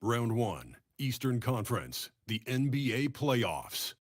Round 1, Eastern Conference, the NBA playoffs.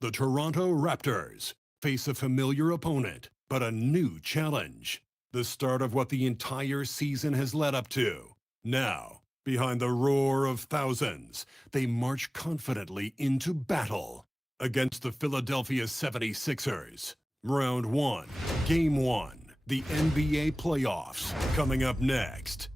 The Toronto Raptors face a familiar opponent, but a new challenge. The start of what the entire season has led up to. Now, behind the roar of thousands, they march confidently into battle against the Philadelphia 76ers. Round 1, Game 1, the NBA playoffs, coming up next.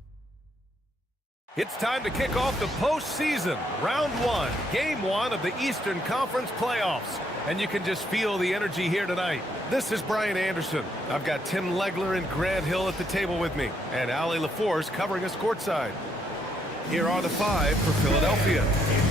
It's time to kick off the postseason. Round 1, Game 1 of the Eastern Conference playoffs. And you can just feel the energy here tonight. This is Brian Anderson. I've got Tim Legler and Grant Hill at the table with me, and Ali LaForce covering us courtside. Here are the 5 for Philadelphia.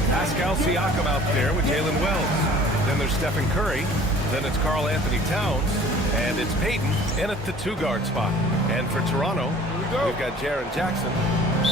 Pascal Siakam out there with Jalen Wells. Then there's Stephen Curry. Then it's Karl Anthony Towns. And it's Payton in at the 2-guard spot. And for Toronto, we've got Jaren Jackson.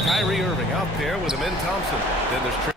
Kyrie Irving out there with Amin Thompson. Then there's Trey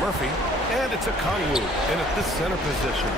Murphy. And it's a Kongwu in at the center position.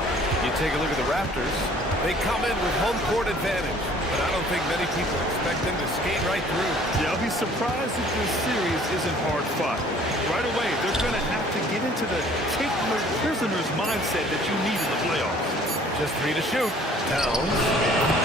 You take a look at the Raptors. They come in with home court advantage. But I don't think many people expect them to skate right through. Yeah, I'll be surprised if this series isn't hard fought. Right away, they're going to have to get into the take-no-prisoners mindset that you need in the playoffs. Just 3 to shoot. Towns.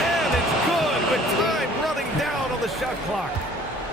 And it's good with time running down on the shot clock.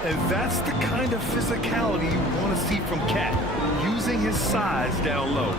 And that's the kind of physicality you want to see from Cat, using his size down low.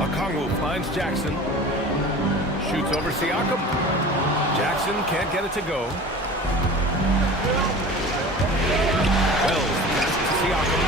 Okongwu finds Jackson. Shoots over Siakam. Jackson can't get it to go. Wells passes to Siakam.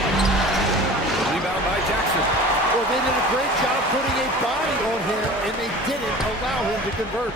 Rebound by Jackson. Well, they did a great job putting a body on him, and they didn't allow him to convert.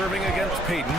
Irving against Payton.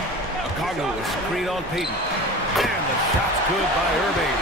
Okongwu a screen on Payton. And the shot's good by Irving.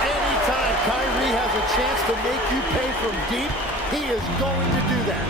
Anytime Kyrie has a chance to make you pay from deep, he is going to do that.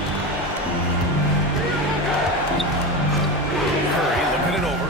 Curry looking it over.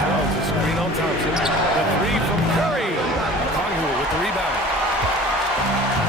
Towns a screen on Thompson. The 3 from Curry. Okongwu with the rebound.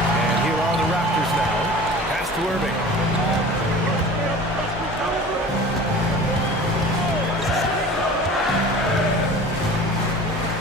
And here are the Raptors now. Pass to Irving.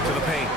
To the paint.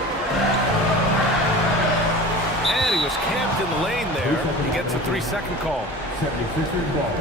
And he was camped in the lane there. He gets a 3-second call. 76ers ball.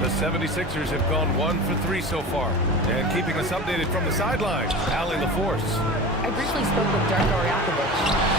The 76ers have gone 1 for 3 so far. And keeping us updated from the sideline, Ali LaForce. I briefly spoke with Darko Rakovic.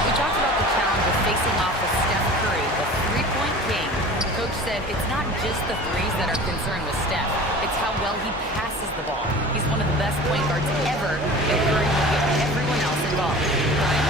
We talked about the challenge of facing off with Steph Curry, the three-point king. The coach said it's not just the threes that are concerned with Steph. It's how well he passes the ball. He's one of the best point guards ever, and Curry will get everyone else involved. Brian?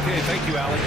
Okay, thank you, Ali.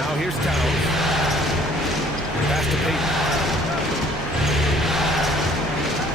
Now here's Towns. Pass to Payton.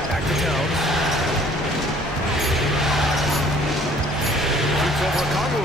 Back to Towns. Shoots over Okongwu.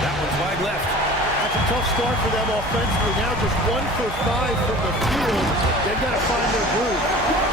That one's wide left. That's a tough start for them offensively. Now just 1 for 5 from the field. They've got to find their groove.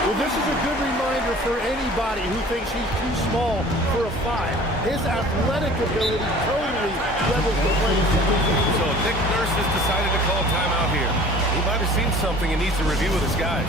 Well, this is a good reminder for anybody who thinks he's too small for a 5. His athletic ability totally levels the playing field. So Nick Nurse has decided to call timeout here. He might have seen something and needs to review with his guys.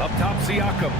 Up top, Siakam.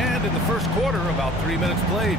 And in the first quarter, about 3 minutes played.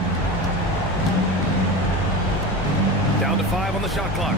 Down to 5 on the shot clock.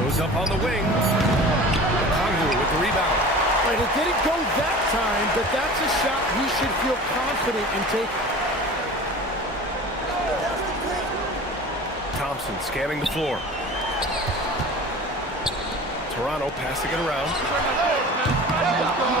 Goes up on the wing. Okongwu with the rebound. Right, it didn't go that time, but that's a shot he should feel confident in taking. Thompson scanning the floor. Toronto passing it around.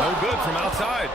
No good from outside.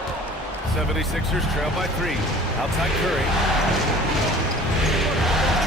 76ers trail by 3. Outside Curry.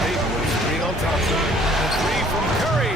Payton with a screen on Thompson. The 3 from Curry.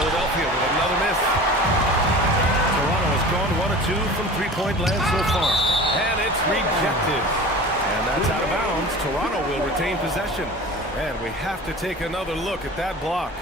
Philadelphia with another miss. Toronto has gone 1 of 2 from three-point land so far. And it's rejected. And that's out of bounds. Toronto will retain possession. And we have to take another look at that block.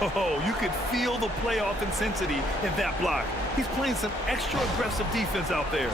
Oh, you could feel the playoff intensity in that block. He's playing some extra aggressive defense out there.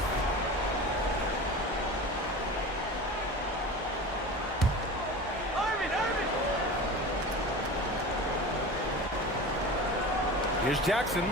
Here's Jackson.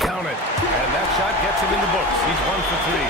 Count it. And that shot gets him in the books. He's 1 for 3.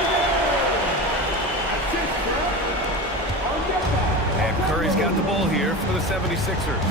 And Curry's got the ball here for the 76ers.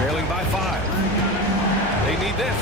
Trailing by 5. They need this.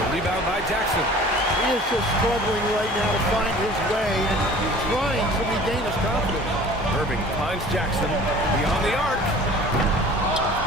The rebound by Jackson. He is just struggling right now to find his way and trying to regain his confidence. Irving finds Jackson beyond the arc.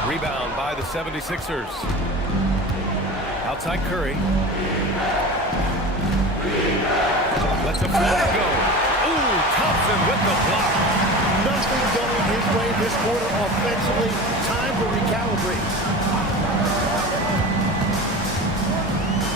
Rebound by the 76ers. Outside Curry. Lets a floater go. Ooh, Thompson with the block. Nothing going his way this quarter offensively. Time to recalibrate.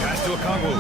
Pass to Okongwu.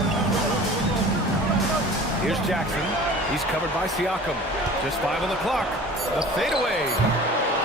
Here's Jackson. He's covered by Siakam. Just 5 on the clock. The fadeaway.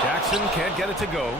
Jackson can't get it to go.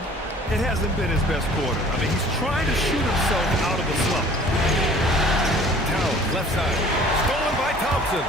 It hasn't been his best quarter. I mean, he's trying to shoot himself out of the slump. Towns, left side. Stolen by Thompson.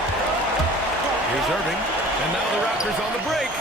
Here's Irving. And now the Raptors on the break.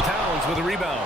Towns with a rebound.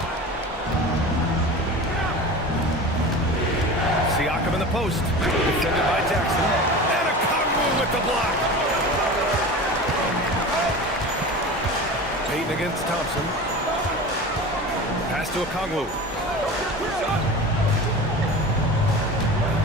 Siakam in the post. Defended by Jackson. And Okongwu with the block. Payton against Thompson. Pass to Okongwu.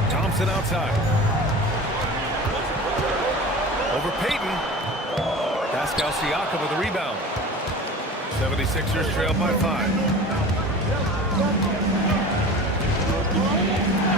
Thompson outside. Over Payton. Pascal Siakam with the rebound. 76ers trail by 5.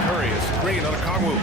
Curry is screen on Okongwu.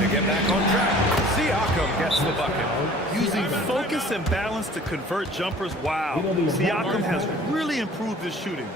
To get back on track. Siakam gets the bucket. Using focus and balance to convert jumpers. Wow. Siakam has really improved his shooting.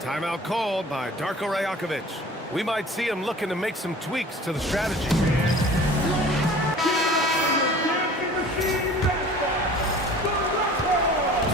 Timeout called by Darko Rajakovic. We might see him looking to make some tweaks to the strategy.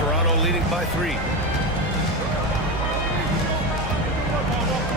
Toronto leading by 3.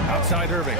Outside Irving.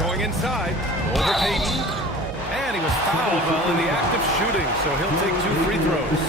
Going inside. Over Payton. And he was fouled while in the act of shooting, so he'll take 2 free throws.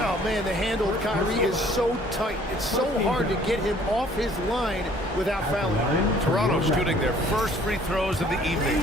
Oh, man, the handle of Kyrie is so tight. It's so hard to get him off his line without fouling. Toronto shooting their first free throws of the evening.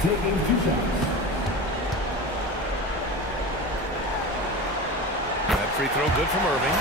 Taking 2 shots. That free throw good from Irving.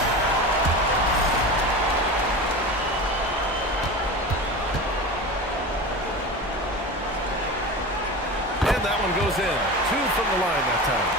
And that one goes in. 2 from the line that time.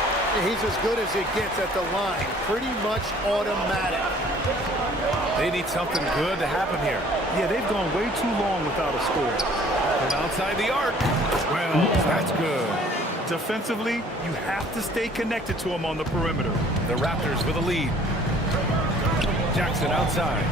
He's as good as it gets at the line. Pretty much automatic. They need something good to happen here. Yeah, they've gone way too long without a score. From outside the arc. Well, that's good. Defensively, you have to stay connected to him on the perimeter. The Raptors with a lead. Jackson outside.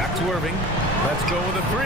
Back to Irving. Let's go with a 3.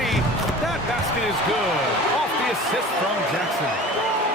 That basket is good. Off the assist from Jackson.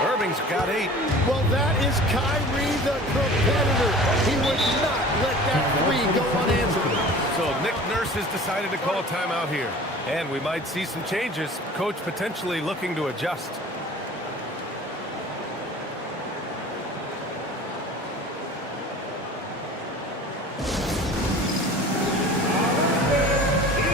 Irving's got 8. Well, that is Kyrie the competitor. He would not let that 3 go unanswered. So Nick Nurse has decided to call a timeout here. And we might see some changes. Coach potentially looking to adjust.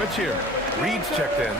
switch here. Reed's checked in.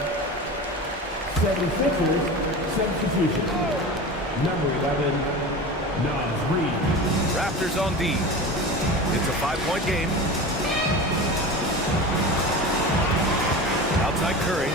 76ers substitution. Number 11, Nas Reed. Raptors on D. It's a 5-point game. Outside Curry.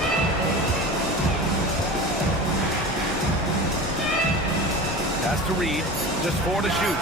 Pass to Reed. Just 4 to shoot.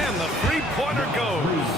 And the three-pointer goes.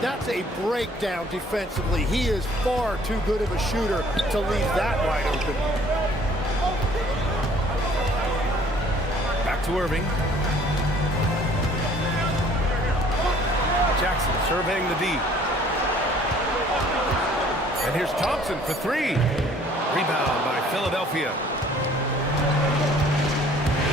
That's a breakdown defensively. He is far too good of a shooter to leave that wide open. Back to Irving. Jackson surveying the D. And here's Thompson for 3. Rebound by Philadelphia.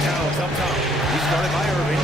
Towns up top. He started by Irving.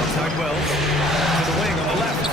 Outside Wells. To the wing on the left.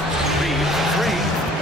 Reed for 3.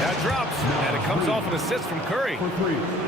That drops. And it comes off an assist from Curry.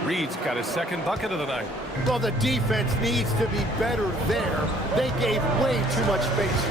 Reed's got his second bucket of the night. Well, the defense needs to be better there. They gave way too much space.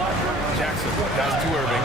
Jackson pass to Irving.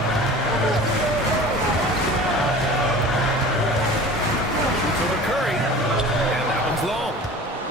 Shoots over Curry. And that one's long.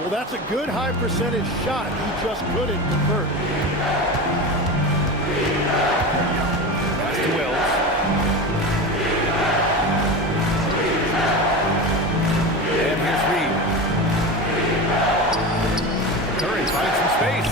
Well, that's a good high percentage shot. He just couldn't convert. Pass to Wells. And here's Reed. Curry finds some space.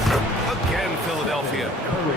Again, Philadelphia.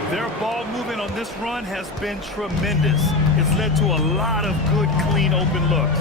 Their ball movement on this run has been tremendous. It's led to a lot of good, clean, open looks.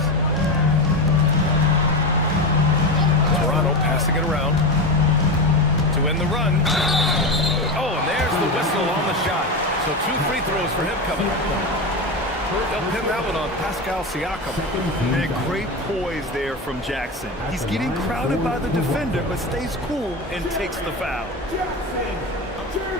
Toronto passing it around to end the run. Oh, and there's the whistle on the shot. So 2 free throws for him coming. They'll pin that one on Pascal Siakam. And great poise there from Jackson. He's getting crowded by the defender, but stays cool and takes the foul.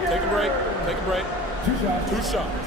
Take a break. Take a break. 2 shots. 2 shots.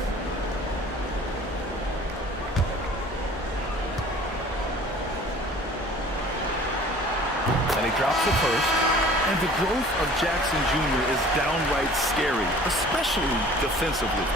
And he drops the first. And the growth of Jackson Jr. is downright scary, especially defensively.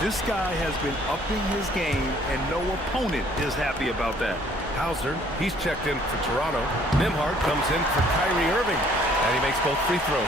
This guy has been upping his game, and no opponent is happy about that. Hauser, he's checked in for Toronto. Nembhard comes in for Kyrie Irving, and he makes both free throws.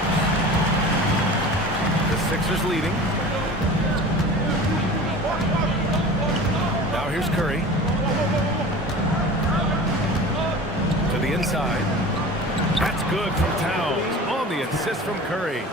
The Sixers leading. Now here's Curry. To the inside. That's good from Towns on the assist from Curry.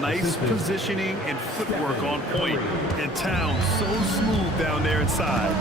Nice positioning and footwork on point. And Towns so smooth down there inside.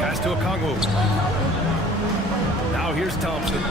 Pass to Okongwu. Now here's Thompson.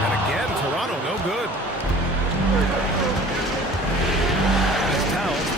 And again, Toronto no good. And it's Towns.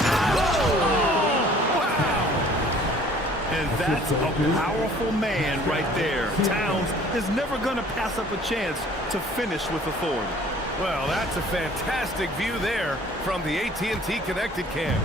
And that's a powerful man right there. Towns is never going to pass up a chance to finish with authority. Well, that's a fantastic view there from the AT&T Connected Cam.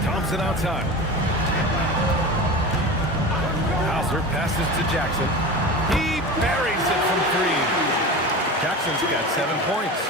Thompson outside. Hauser passes to Jackson. He buries it from 3. Jackson's got 7 points.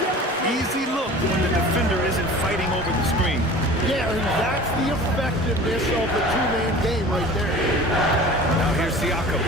Easy look when the defender isn't fighting over the screen. Yeah, and that's the effectiveness of the 2-man game right there. Now here's Siakam.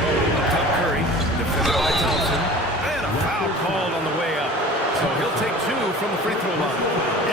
Up top Curry, defended by Thompson. And a foul called on the way up. So he'll take 2 from the free throw line.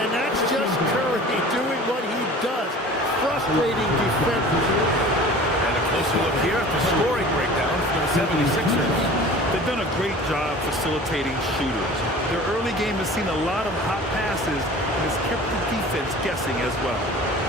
And that's just Curry doing what he does. Frustrating defense. And a closer look here at the scoring breakdown for the 76ers. They've done a great job facilitating shooters. Their early game has seen a lot of hot passes and has kept the defense guessing as well.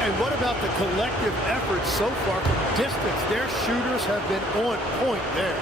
And what about the collective effort so far from distance? Their shooters have been on point there.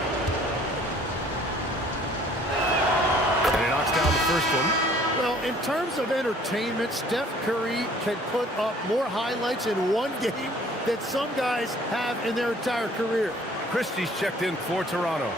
And he knocks down the first one. Well, in terms of entertainment, Steph Curry can put up more highlights in one game than some guys have in their entire career. Christie's checked in for Toronto.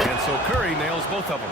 And so Curry nails both of them.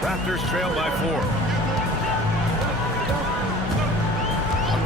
Raptors trail by 4.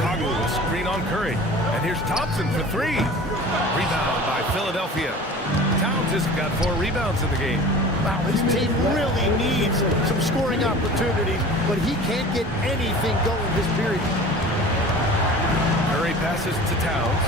Koglu will screen on Curry. And here's Thompson for three. Rebound by Philadelphia. Towns has got 4 rebounds in the game. Wow, his team really needs some scoring opportunities, but he can't get anything going this period. Curry passes to Towns.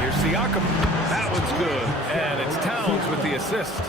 Here's Siakam. That one's good. And it's Towns with the assist.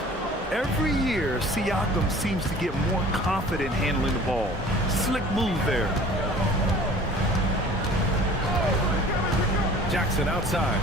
Every year, Siakam seems to get more confident handling the ball. Slick move there. Jackson outside.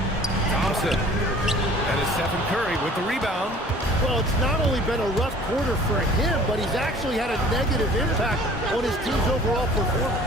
Thompson. And it's Stephen Curry with the rebound. Well, it's not only been a rough quarter for him, but he's actually had a negative impact on his team's overall performance.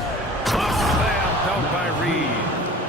Slam dunk by Reed.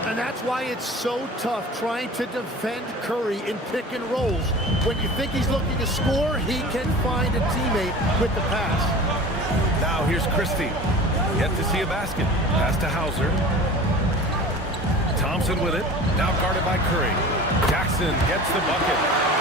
And that's why it's so tough trying to defend Curry in pick and rolls. When you think he's looking to score, he can find a teammate with the pass. Now here's Christie. Yet to see a basket. Pass to Hauser. Thompson with it. Now guarded by Curry. Jackson gets the bucket.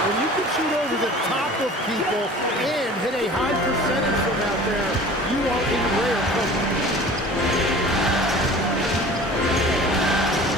When you can shoot over the top of people and hit a high percentage from out there, you are in rare company.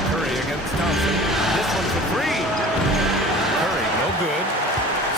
Curry against Thompson. This one for three. Curry, no good.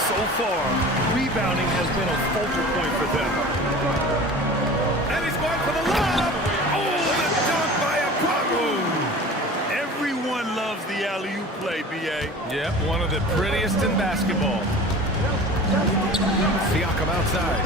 So far, rebounding has been a focal point for them. And he's going for the lob. Oh, the dunk by Okongwu. Everyone loves the alley-oop play, B.A. Yep, one of the prettiest in basketball. Siakam outside.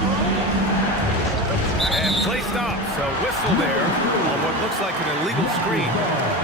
And play stops. A whistle there on what looks like an illegal screen.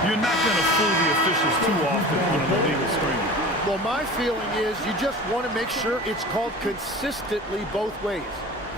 You're not going to fool the officials too often on an illegal screen. Well, my feeling is you just want to make sure it's called consistently both ways.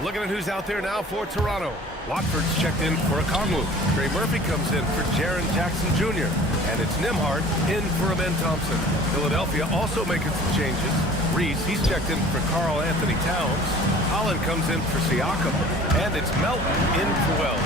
Looking at who's out there now for Toronto. Watford's checked in for Okongwu. Trey Murphy comes in for Jaren Jackson Jr. And it's Nembhard in for Amen Thompson. Philadelphia also making some changes. Reese, he's checked in for Karl Anthony Towns. Holland comes in for Siakam. And it's Melton in for Wells.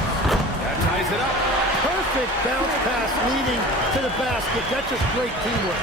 That ties it up. Perfect bounce pass leading to the basket. That's just great teamwork.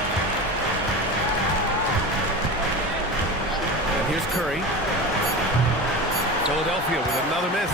And here's Curry. Philadelphia with another miss.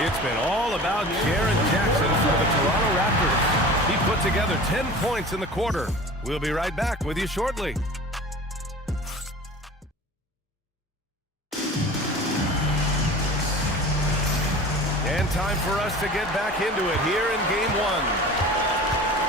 It's been all about Jaren Jackson for the Toronto Raptors. He put together 10 points in the quarter. We'll be right back with you shortly. And time for us to get back into it here in Game 1.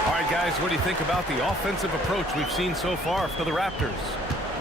All right, guys, what do you think about the offensive approach we've seen so far for the Raptors?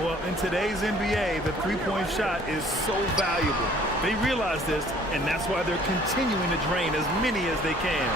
Well, in today's NBA, the three-point shot is so valuable. They realize this, and that's why they're continuing to drain as many as they can.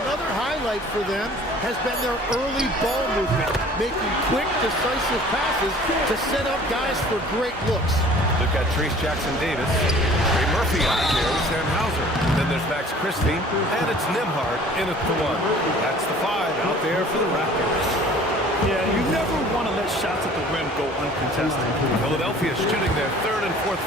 Another highlight for them has been their early ball movement, making quick, decisive passes to set up guys for great looks. They've got Trace Jackson-Davis, Trey Murphy out there with Sam Hauser. Then there's Max Christie, and it's Nembhard in at the 1. That's the 5 out there for the Raptors. Yeah, you never want to let shots at the rim go uncontested. Philadelphia shooting their 3rd and 4th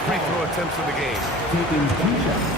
free throw attempts of the game. Taking 2 shots.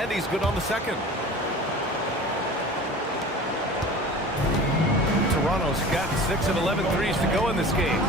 And he's good on the 2nd. Toronto's got 6 of 11 threes to go in this game.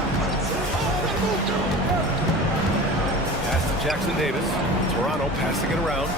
Pass to Jackson-Davis. Toronto passing it around.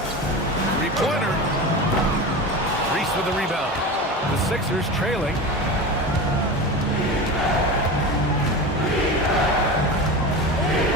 Three-pointer. Reese with the rebound. The Sixers trailing.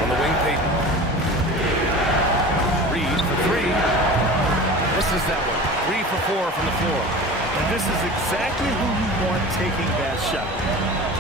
On the wing, Payton. Reed for 3. Misses that one. 3 for 4 from the floor. And this is exactly who you want taking that shot.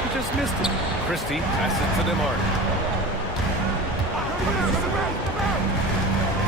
He just missed it. Christie passes to Nembhard.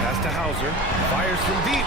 Pass to Hauser. Fires from deep.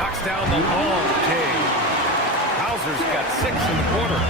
Knocks down the long J. Hauser's got 6 in the quarter.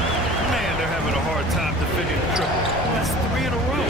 Man, they're having a hard time defending the triple. That's 3 in a row.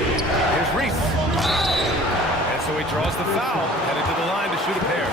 Here's Reese. And so he draws the foul, headed to the line to shoot a pair.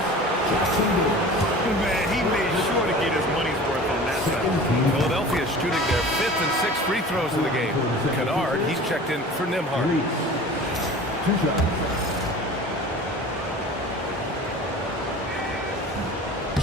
Man, he made sure to get his money's worth on that side. Philadelphia shooting their 5th and 6th free throws of the game. Kennard, he's checked in for Nembhard. 2 shots.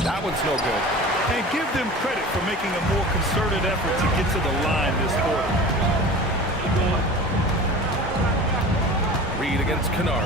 That one's no good. And give them credit for making a more concerted effort to get to the line this quarter. Reed against Kennard.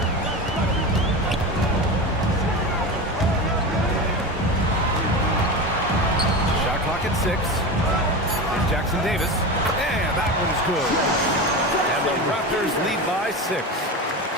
6. Here's Jackson Davis. And that one's good. And the Raptors lead by 6.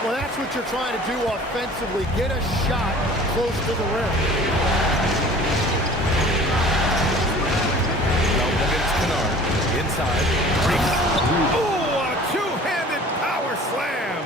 Well, that's what you're trying to do offensively. Get a shot close to the rim. Melton against Kennard. Inside. Ooh, a two-handed power slam.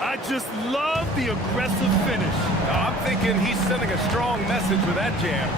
I just love the aggressive finish. Now, I'm thinking he's sending a strong message with that jam.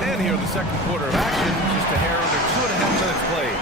And here in the second quarter of action, just a hair under 2.5 minutes played.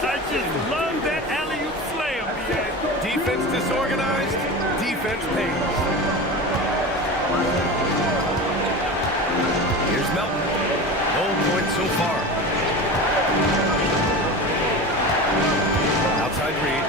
I just love that alley-oop slam, BA. Defense disorganized, defense pays. Here's Melton. No points so far. Outside Reed.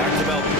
Back to Melton.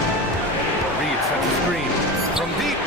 Reed sets a screen. From deep.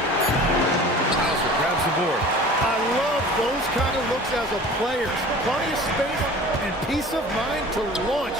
Hauser grabs the board. I love those kind of looks as a player. Plenty of space and peace of mind to launch.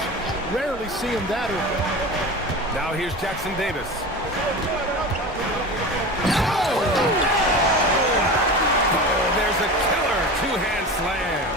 Rarely see him that early. Now here's Jackson Davis. There's a killer two-hand slam.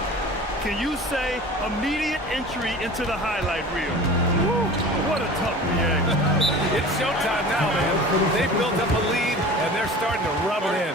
Can you say immediate entry into the highlight reel? Woo, what a tough BA. It's showtime now, man. They've built up a lead, and they're starting to rub it in.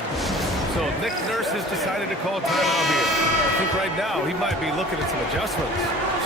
So Nick Nurse has decided to call timeout here. I think right now he might be looking at some adjustments.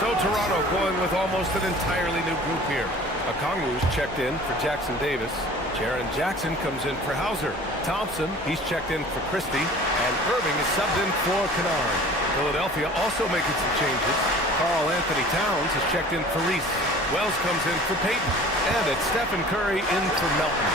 So Toronto going with almost an entirely new group here. Okongwu's checked in for Jackson Davis. Jaren Jackson comes in for Hauser. Thompson, he's checked in for Christie. And Irving is subbed in for Kennard. Philadelphia also making some changes. Karl Anthony Towns is checked in for Reese. Wells comes in for Payton. And it's Stephen Curry in for Melton.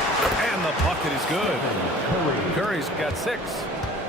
And the bucket is good. Curry's got 6.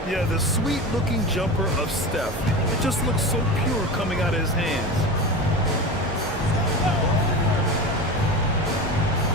Yeah, the sweet-looking jumper of Steph. It just looks so pure coming out of his hands.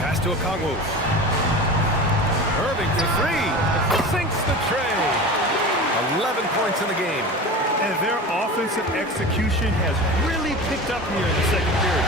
Pass to Okongwu. Irving for 3. Sinks the tray. 11 points in the game. And their offensive execution has really picked up here in the second period.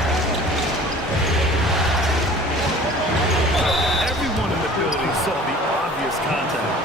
Everyone in the building saw the obvious contact.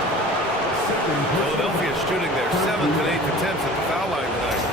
Philadelphia shooting their 7th and 8th attempts at the foul line tonight.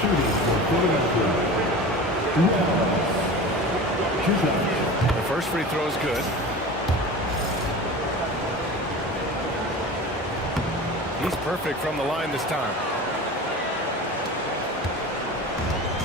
Shooting for Philadelphia. The first free throw is good. He's perfect from the line this time.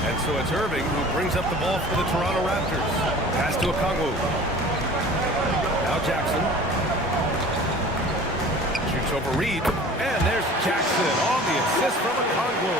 And so it's Irving who brings up the ball for the Toronto Raptors. Pass to Okongwu. Now Jackson. Shoots over Reed. And there's Jackson on the assist from Okongwu.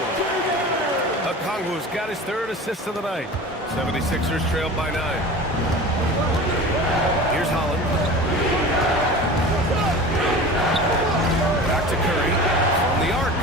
Okongwu's got his 3rd assist of the night. 76ers trailed by 9. Here's Holland. Back to Curry. From the arc.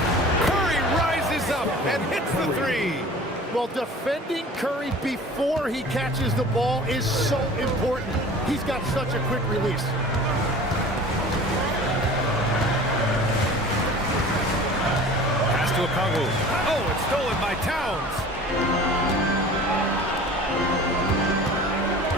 Curry rises up and hits the 3. Well, defending Curry before he catches the ball is so important. He's got such a quick release. Pass to Okongwu. Oh, it's stolen by Towns.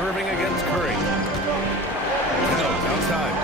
Irving against Curry. Towns outside.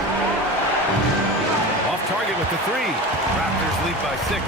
Off target with the 3. Raptors lead by 6.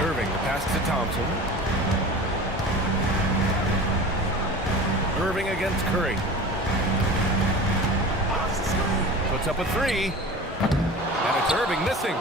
Irving, the pass to Thompson. Irving against Curry. Puts up a 3. And it's Irving missing.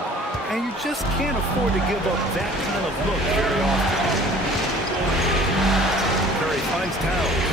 And you just can't afford to give up that kind of look very often. Curry finds Towns.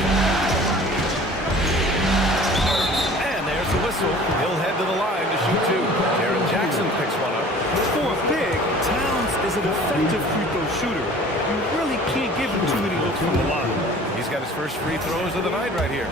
And there's the whistle. He'll head to the line to shoot 2. Jaren Jackson picks one up. For a big, Towns is an effective free throw shooter. You really can't give him too many looks from the line. He's got his first free throws of the night right here.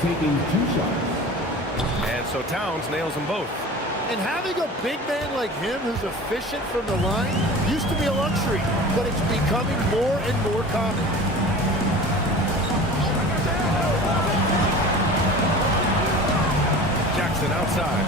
Taking 2 shots. And so Towns nails them both. And having a big man like him who's efficient from the line used to be a luxury, but it's becoming more and more common. Jackson outside.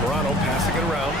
Toronto passing it around.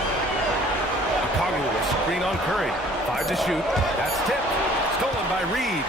Okongwu will screen on Curry. 5 to shoot. That's tipped. Stolen by Reed.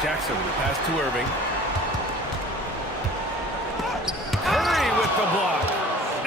Jackson, the pass to Irving. Curry with the block.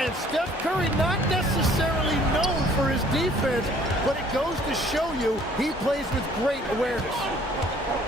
and Steph Curry not necessarily known for his defense, but it goes to show you he plays with great awareness.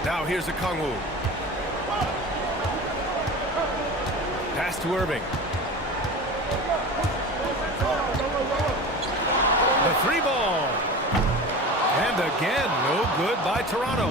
Now here's a Kongwu. Pass to Irving. The three ball. And again, no good by Toronto.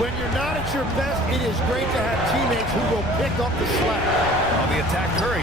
When you're not at your best, it is great to have teammates who will pick up the slack. On the attack, Curry.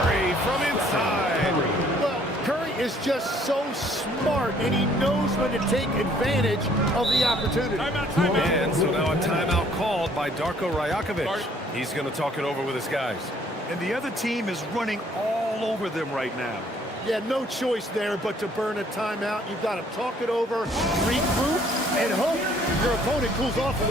Curry from inside. Well, Curry is just so smart, and he knows when to take advantage of the opportunity. And so now a timeout called by Darko Rajakovic. He's going to talk it over with his guys. And the other team is running all over them right now. Yeah, no choice there but to burn a timeout. You've got to talk it over, regroup, and hope your opponent cools off a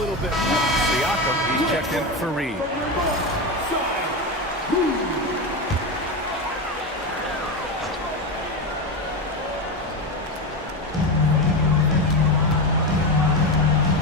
little bit. Siakam, he's checked in for Reed.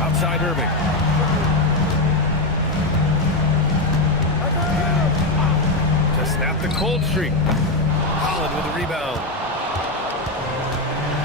Outside Irving. To snap the cold streak. Holland with a rebound.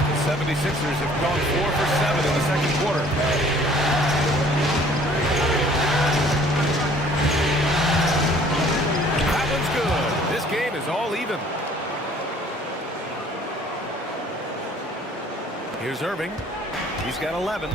The 76ers have gone 4 for 7 in the second quarter. That one's good. This game is all even. Here's Irving. He's got 11.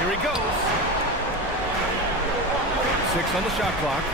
Here he goes. 6 on the shot clock.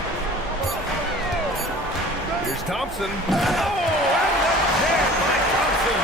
Here's Thompson. Oh, and the jam by Thompson.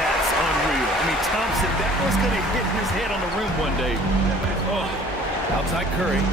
That's unreal. I mean, Thompson, that was going to hit his head on the rim one day. Oh, outside Curry.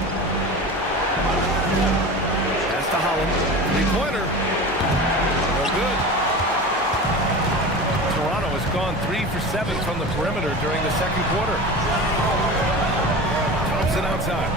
Pass to Holland. Three-pointer. No good. Toronto has gone 3 for 7 from the perimeter during the second quarter. Thompson outside.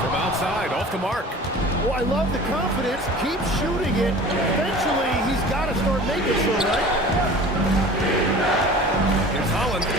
From outside, off the mark. Well, I love the confidence. Keep shooting it. Eventually, he's got to start making some, right? Here's Holland. The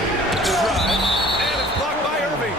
drive. And it's blocked by Irving.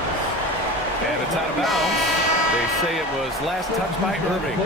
And it's out of bounds. They say it was last touched by Irving.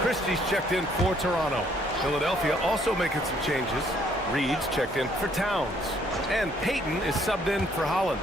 Christie's checked in for Toronto. Philadelphia also making some changes. Reed's checked in for Towns. And Payton is subbed in for Holland.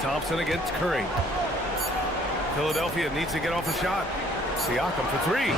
Thompson against Curry. Philadelphia needs to get off a shot. Siakam for 3. And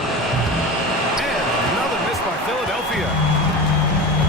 another miss by Philadelphia.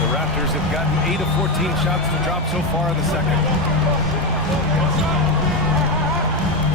The Raptors have gotten 8 of 14 shots to drop so far in the second.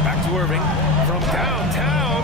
Back to Irving. From downtown.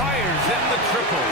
Fires in the triple.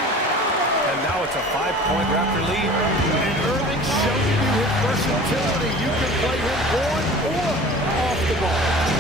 And now it's a 5-point Raptor lead. And Irving showing you his versatility. You can play him on or off the ball.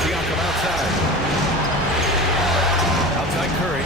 Siakam outside. Outside Curry.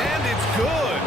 And it's good.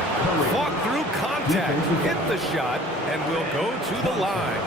Fought through contact. Hit the shot and will go to the line.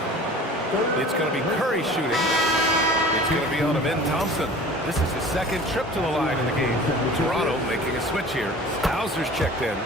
It's going to be Curry shooting. It's going to be on Ben Thompson. This is his second trip to the line in the game. Toronto making a switch here. Hauser's checked in.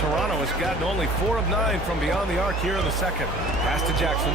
Toronto has gotten only 4 of 9 from beyond the arc here in the second. Pass to Jackson.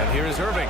And here is Irving.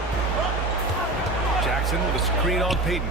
Jackson with a screen on Payton.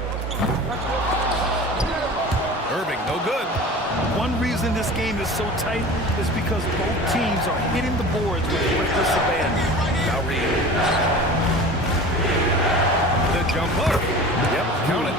Irving, no good. One reason this game is so tight is because both teams are hitting the boards with reckless abandon. Now Reed. The jump hook. Yep, count it.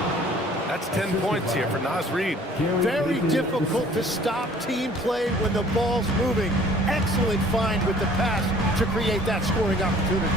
That's 10 points here for Naz Reid. Very difficult to stop team play when the ball's moving. Excellent find with the pass to create that scoring opportunity.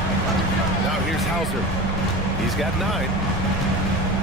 Now here's Hauser. He's got 9.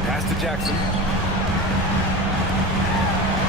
Pass to Jackson.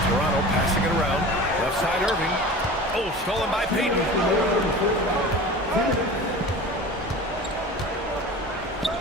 Toronto passing it around. Left side Irving. Oh, stolen by Payton.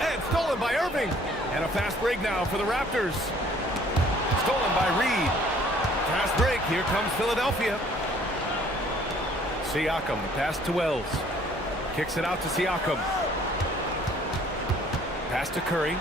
And stolen by Irving. And a fast break now for the Raptors. Stolen by Reed. Fast break. Here comes Philadelphia. Siakam, the pass to Wells. Kicks it out to Siakam. Pass to Curry.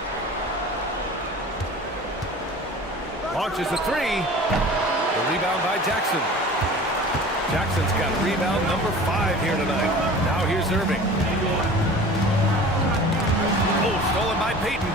Launches a three. The rebound by Jackson. Jackson's got rebound number 5 here tonight. Now here's Irving. Oh, stolen by Payton.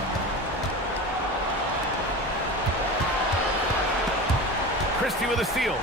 Christie with a steal.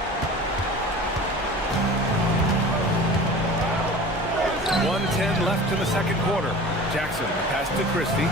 1:10 left in the second quarter. Jackson pass to Christie.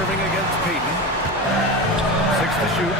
Irving against Payton. 6 to shoot.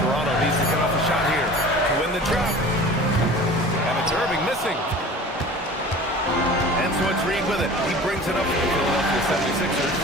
Toronto needs to get off a shot here to win the drought. And it's Irving missing. And so it's Reed with it. He brings it up to the Philadelphia 76ers.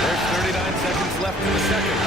There's 39 seconds left in the second.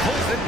Pulls it.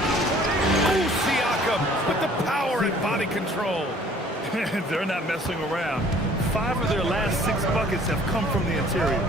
Oh, Siakam with the power and body control. They're not messing around. 5 of their last 6 buckets have come from the interior.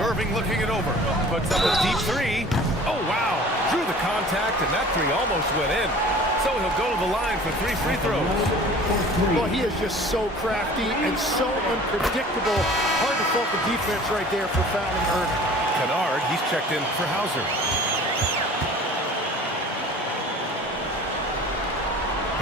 Irving looking it over. Puts up a deep three. Oh, wow. Drew the contact, and that three almost went in. So he'll go to the line for 3 free throws. Well, he is just so crafty and so unpredictable. Hard to fault the defense right there for fouling Irving. Kennard, he's checked in for Hauser.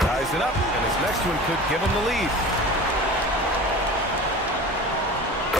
Ties it up, and his next one could give him the lead.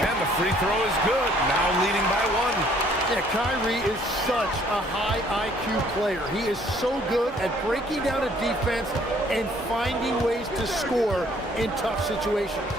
And the free throw is good. Now leading by 1. Yeah, Kyrie is such a high IQ player. He is so good at breaking down a defense and finding ways to score in tough situations.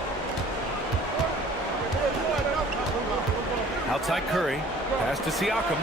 Outside Curry. Pass to Siakam.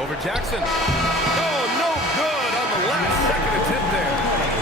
Over Jackson. Oh, no good on the last second attempt there.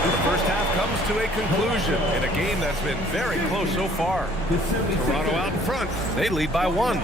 The first half comes to a conclusion in a game that's been very close so far. Toronto out in front. They lead by 1.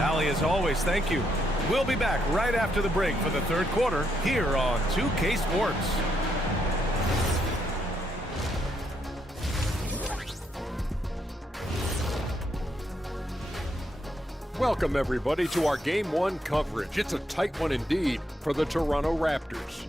Allie, as always, thank you. We'll be back right after the break for the third quarter here on 2K Sports. Welcome, everybody, to our Game 1 coverage. It's a tight one indeed for the Toronto Raptors.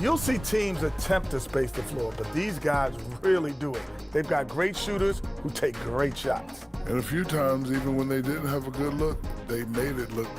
You'll see teams attempt to space the floor, but these guys really do it. They've got great shooters who take great shots. And a few times, even when they didn't have a good look, they made it look.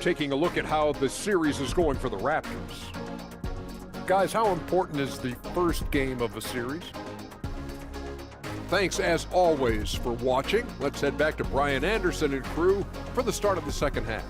Taking a look at how the series is going for the Raptors. Guys, how important is the first game of a series? Thanks, as always, for watching. Let's head back to Brian Anderson and crew for the start of the second half.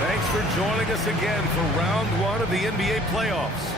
Thanks for joining us again for round 1 of the NBA playoffs.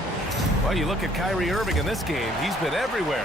Well, you look at Kyrie Irving in this game, he's been everywhere.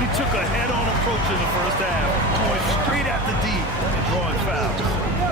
He took a head-on approach in the first half, going straight at the D and drawing fouls.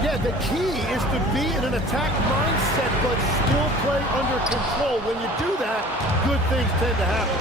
Yeah, the key is to be in an attack mindset, but still play under control. When you do that, good things tend to happen.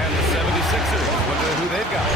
And the 76ers, look at who they've got.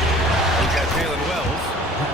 We've got Jalen Wells.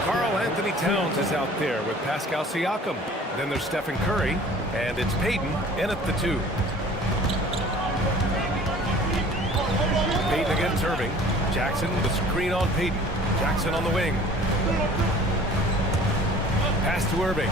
Karl Anthony Towns is out there with Pascal Siakam. Then there's Stephen Curry, and it's Payton in at the 2. Payton against Irving. Jackson with a screen on Payton. Jackson on the wing. Pass to Irving.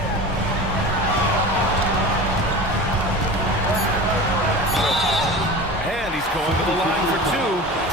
And he's going to the line for 2.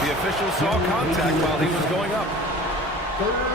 The official saw contact while he was going up.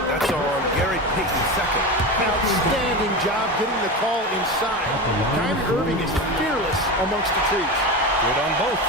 That's on Gary Payton's second. Outstanding job getting the call inside. Kyrie Irving is fearless amongst the trees. Good on both.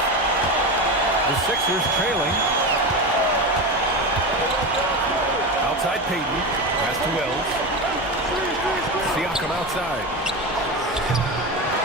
The Sixers trailing. Outside Payton. Pass to Wells. Siakam outside.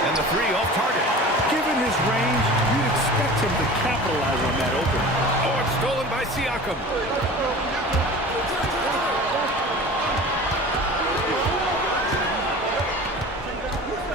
And the 3 off target. Given his range, you'd expect him to capitalize on that opening. Oh, it's stolen by Siakam.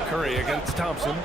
Curry against Thompson.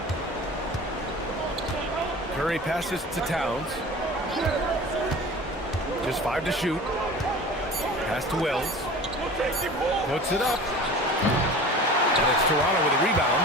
Curry passes to Towns. Just 5 to shoot. Pass to Wells. Puts it up. And it's Toronto with a rebound.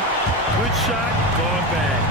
Good shot, gone bad.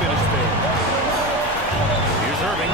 finish there. Here's Irving.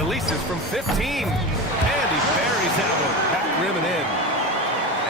Releases from 15. And he buries that one. Back rim and in.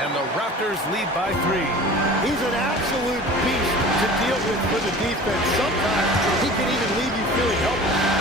And the Raptors lead by 3. He's an absolute beast to deal with for the defense. Sometimes he can even leave you feeling helpless.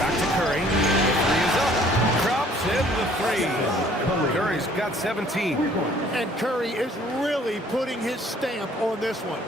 Back to Curry. The 3 is up. Drops in the 3. Curry's got 17. And Curry is really putting his stamp on this one.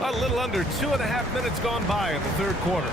A little under 2.5 minutes gone by in the third quarter.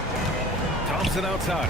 Thompson outside.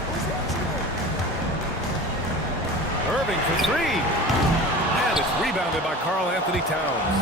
Irving for 3. And it's rebounded by Karl Anthony Towns.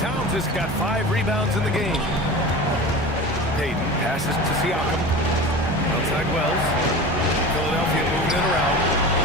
Towns has got 5 rebounds in the game. Payton passes to Siakam. Outside Wells. Philadelphia moving it around.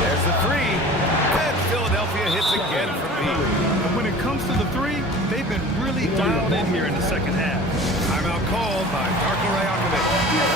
There's the 3. And Philadelphia hits again from deep. And when it comes to the 3, they've been really dialed in here in the second half. Timeout called by Darko Rajakovic.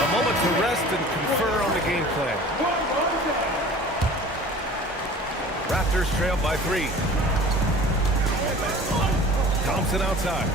A moment to rest and confer on the game plan. Raptors trail by 3. Thompson outside.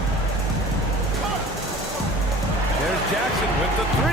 There's Jackson with the 3.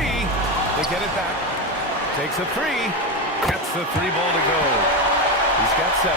They get it back. Takes a 3. Gets the 3-ball to go. He's got 7.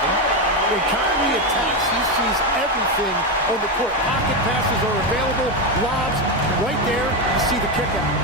When Kyrie attacks, he sees everything on the court. Pocket passes are available. Lobs right there. You see the kick out.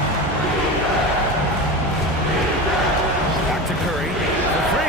Back to Curry. The 3.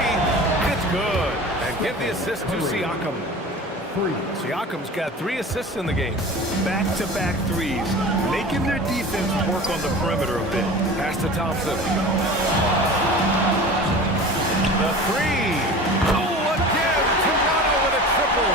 It's good. And give the assist to Siakam. Siakam's got 3 assists in the game. Back-to-back threes, making their defense work on the perimeter a bit. Pass to Thompson. The 3. Oh, again. Toronto with a triple.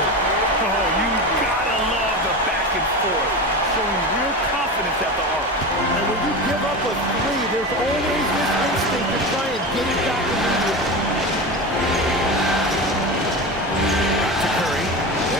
Oh, you gotta love the back and forth, showing real confidence at the arc. And when you give up a 3, there's always this instinct to try and get it back immediately.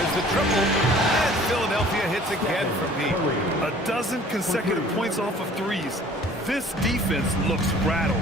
The triple, and Philadelphia hits again from deep. A dozen consecutive points off of threes. This defense looks rattled.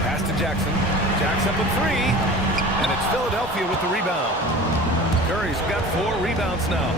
Pass to Jackson. Jack's up with 3, and it's Philadelphia with the rebound. Curry's got 4 rebounds now.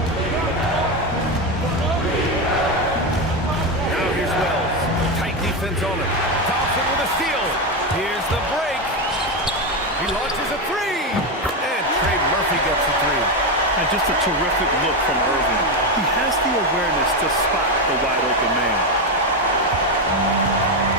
Now here's Wells. Tight defense on him. Thompson with a steal. Here's the break. He launches a 3, and Trey Murphy gets a 3. And just a terrific look from Irving. He has the awareness to spot the wide open man.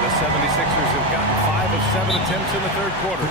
The 76ers have gotten 5 of 7 attempts in the third quarter.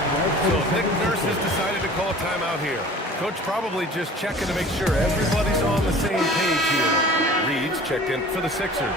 So Nick Nurse has decided to call a timeout here. Coach probably just checking to make sure everybody's on the same page here. Reed's checked in for the Sixers.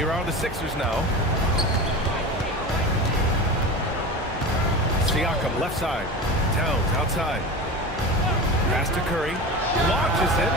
Here are the Sixers now. Siakam left side. Towns outside. Pass to Curry. Launches it.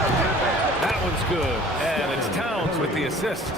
That one's good. And it's Towns with the assist.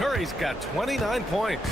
Curry's got 29 points.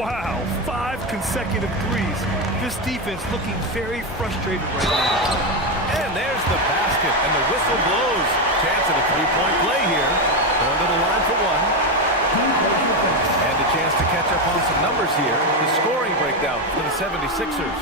Wow, 5 consecutive threes. This defense looking very frustrated right now. And there's the basket. And the whistle blows. Chance at a 3-point play here. Going to the line for 1. And a chance to catch up on some numbers here. The scoring breakdown for the 76ers.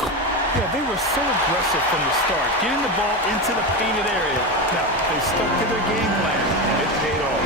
Yeah, they were so aggressive from the start, getting the ball into the painted area. Now, they stuck to their game plan, and it paid off.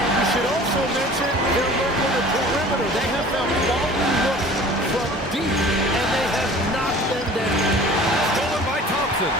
And you should also mention their work on the perimeter. They have found quality looks from deep, and they have knocked them down. Stolen by Thompson.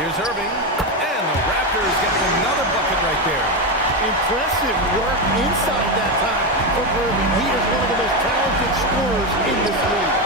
Here's Irving. And the Raptors getting another bucket right there. Impressive work inside that time from Irving. He is one of the most talented scorers in this league.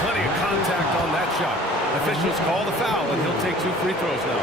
Plenty of contact on that shot. Officials call the foul, and he'll take 2 free throws now.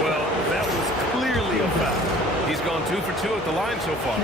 Well, that was clearly a foul. He's gone 2 for 2 at the line so far.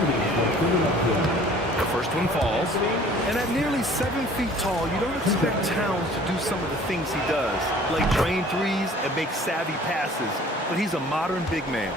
The first one falls. And at nearly 7 feet tall, you don't expect Towns to do some of the things he does, like drain threes and make savvy passes, but he's a modern big man.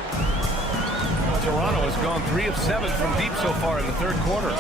Toronto has gone 3 of 7 from deep so far in the third quarter.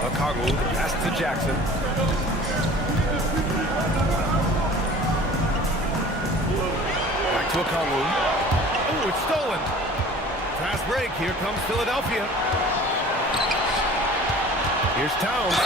Okongwu pass to Jackson. Back to Okongwu. Oh, it's stolen. Fast break. Here comes Philadelphia. Here's Towns.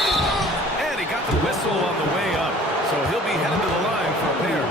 And he got the whistle on the way up. So he'll be headed to the line for a pair.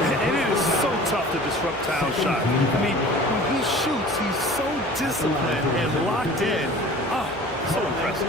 And it is so tough to disrupt Towns' shot. I mean, when he shoots, he's so disciplined and locked in. Ah, so impressive.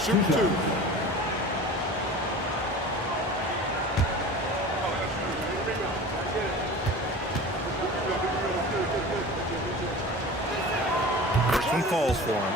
Shoot 2. First one falls for him.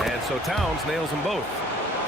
And so Towns nails them both.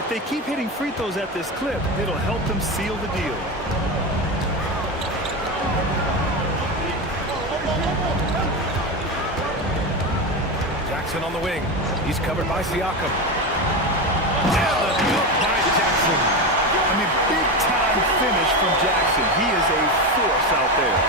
If they keep hitting free throws at this clip, it'll help them seal the deal. Jackson on the wing. He's covered by Siakam. And the dunk by Jackson. I mean, big-time finish from Jackson. He is a force out there.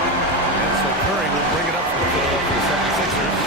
And so Curry will bring it up for the Philadelphia 76ers.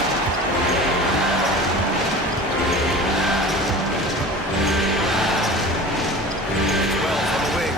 It's Wells on the wing.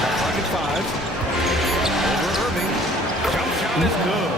Shot clock at 5. Over Irving. Jump shot is good.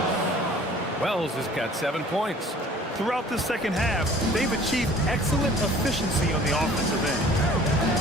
Wells has got 7 points. Throughout the second half, they've achieved excellent efficiency on the offensive end.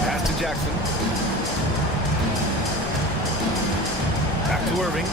Pass to Jackson. Back to Irving.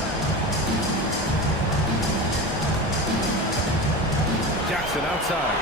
Jackson outside.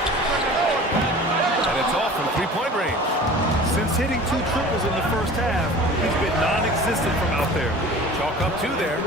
And it's off from three-point range. Since hitting 2 triples in the first half, he's been non-existent from out there. Chalk up 2 there.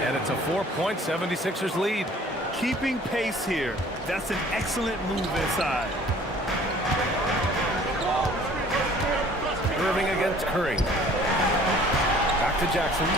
And it's a 4-point 76ers lead. Keeping pace here. That's an excellent move inside. Irving against Curry. Back to Jackson.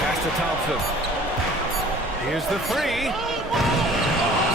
Pass to Thompson. Here's the 3.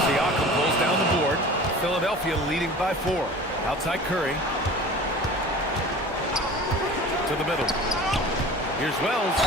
Siakam pulls down the board. Philadelphia leading by 4. Outside Curry. To the middle. Here's Wells.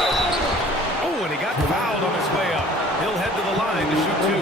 Oh, and he got fouled on his way up. He'll head to the line to shoot 2.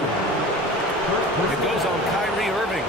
It goes on Kyrie Irving.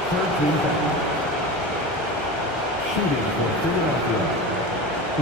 Shooting for Philadelphia.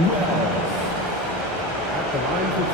Wells at the line for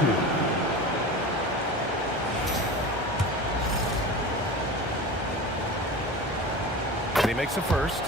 2. And he makes a first.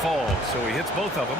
Falls, so he hits both of them.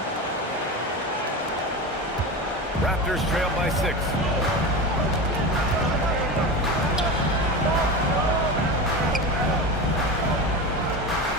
Raptors trail by 6.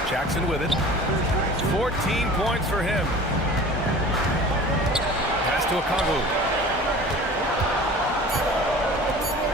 Jackson with it. 14 points for him. Pass to Okongwu.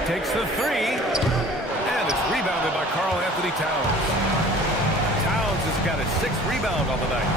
Takes the 3. And it's rebounded by Karl Anthony Towns. Towns has got his 6th rebound on the night.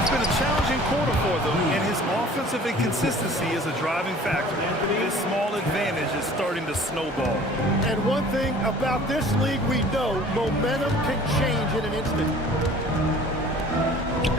It's been a challenging quarter for them, and his offensive inconsistency is a driving factor. This small advantage is starting to snowball. And one thing about this league we know, momentum can change in an instant.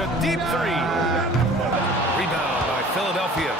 A deep 3. Rebound by Philadelphia.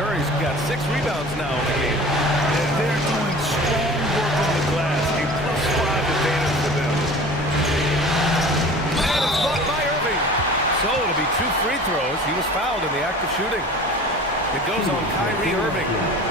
Curry's got 6 rebounds now in the game. And they're doing strong work on the glass, a +5 advantage for them. And it's blocked by Irving. So it'll be 2 free throws. He was fouled in the act of shooting. It goes on Kyrie Irving.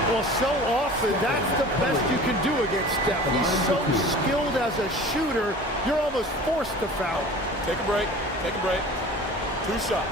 Well, so often, that's the best you can do against Steph. He's so skilled as a shooter, you're almost forced to foul. Take a break. Take a break. 2 shots.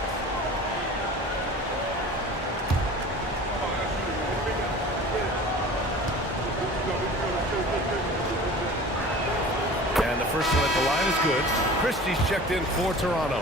And the first one at the line is good. Christie's checked in for Toronto.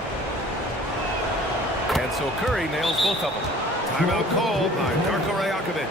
And so Curry nails both of them. Timeout called by Darko Rajakovic.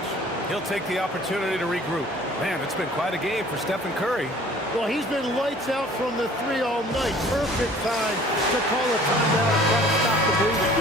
He'll take the opportunity to regroup. Man, it's been quite a game for Stephen Curry. Well, he's been lights out from the 3 all night. Perfect time to call a timeout and try to stop the bleeding.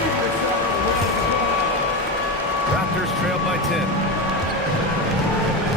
Raptors trailed by 10.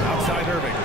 Outside Irving.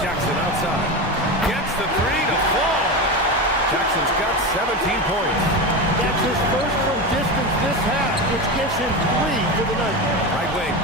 Jackson outside. Gets the 3 to fall. Jackson's got 17 points. That's his first from distance this half, which gives him 3 for the night. Right wing.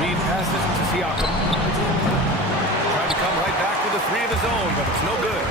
Reed passes to Siakam. Trying to come right back with a 3 of his own, but it's no good.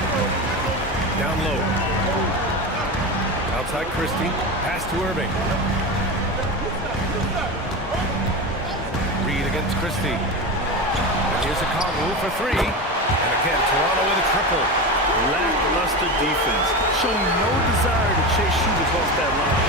Down low. Outside Christie. Pass to Irving. Reed against Christie. And here's a Congu for 3. And again, Toronto with a triple. Lackluster defense, showing no desire to chase shooters off that line.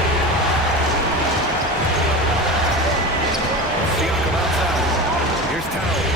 Siakam outside. Here's Towns.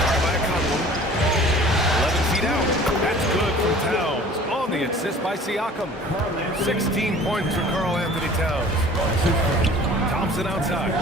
Started by a Congu. 11 feet out. That's good from Towns. On the assist by Siakam. 16 points for Karl Anthony Towns. Thompson outside.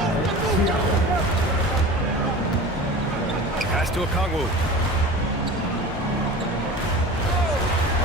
Pass to a Congu.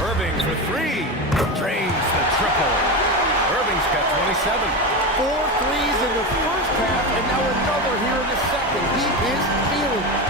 Irving for 3. Drains the triple. Irving's got 27. 4 threes in the first half, and now another here in the second. He is feeling it.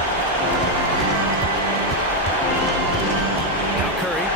Now Curry.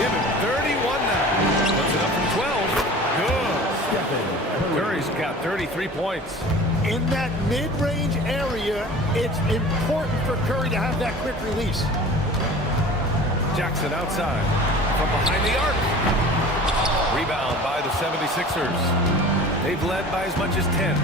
Give him 31 now. Puts it up from 12. Good. Curry's got 33 points. In that mid-range area, it's important for Curry to have that quick release. Jackson outside from behind the arc. Rebound by the 76ers. They've led by as much as 10.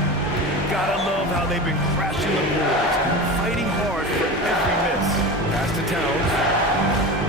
Gotta love how they've been crashing the boards, fighting hard for every miss. Pass to Towns.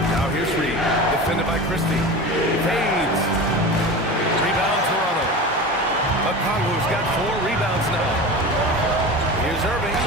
Now here's Reed, defended by Christie. Fades. Rebound Toronto. Okongwu's got 4 rebounds now. Here's Irving.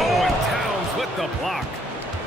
Oh, and Towns with the block.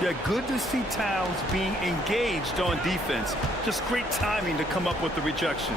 Yeah, good to see Towns being engaged on defense. Just great timing to come up with the rejection.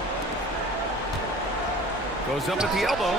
Goes up at the elbow.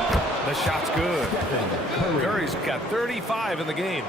The shot's good. Curry's got 35 in the game.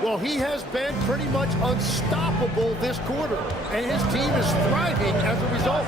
Well, he has been pretty much unstoppable this quarter, and his team is thriving as a result.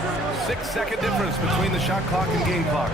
6-second difference between the shot clock and game clock.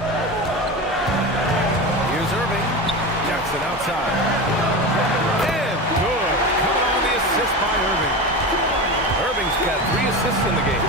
Here's Irving. Jackson outside. And good. Coming on the assist by Irving. Irving's got 3 assists in the game.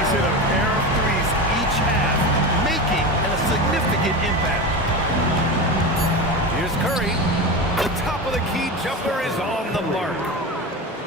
He's hit a pair of threes each half, making a significant impact. Here's Curry. The top of the key jumper is on the mark.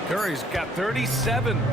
Curry's got 37. And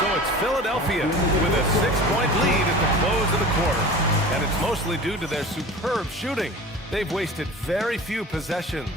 so it's Philadelphia with a 6-point lead at the close of the quarter. And it's mostly due to their superb shooting. They've wasted very few possessions.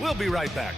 We'll be right back.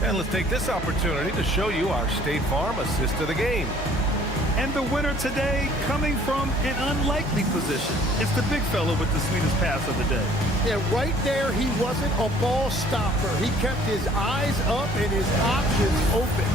And let's take this opportunity to show you our State Farm assist of the game. And the winner today coming from an unlikely position. It's the big fella with the sweetest pass of the day. Yeah, right there, he wasn't a ball stopper. He kept his eyes up and his options open.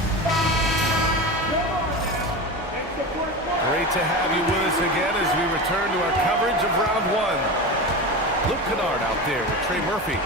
Great to have you with us again as we return to our coverage of round 1. Luke Kennard out there with Trey Murphy.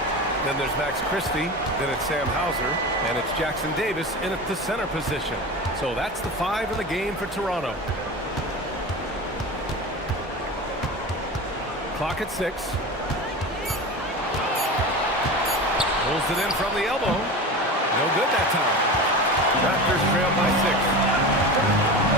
Then there's Max Christie, then it's Sam Hauser, and it's Jackson Davis in at the center position. So that's the 5 in the game for Toronto. Clock at 6. Pulls it in from the elbow. No good that time. Raptors trail by 6.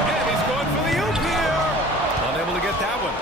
And he's going for the oop here. Unable to get that one.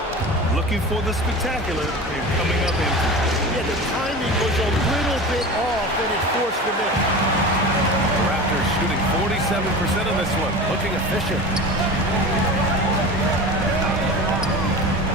Looking for the spectacular and coming up empty. Yeah, the timing was a little bit off, and it forced the miss. The Raptors shooting 47% on this one. Looking efficient.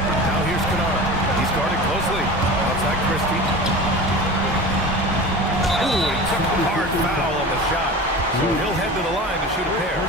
Now here's Kennard. He's guarded closely. Outside Christie. Ooh, he took a hard foul on the shot. So he'll head to the line to shoot a pair.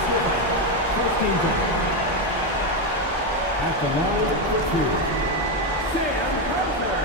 At the line for 2, Sam Hauser.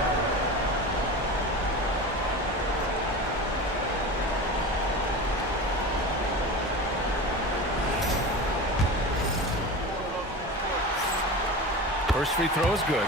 First free throw is good.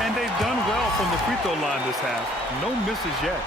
And they've done well from the free throw line this half. No misses yet.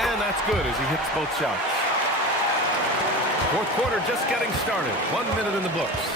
And that's good as he hits both shots. Fourth quarter just getting started. 1 minute in the books.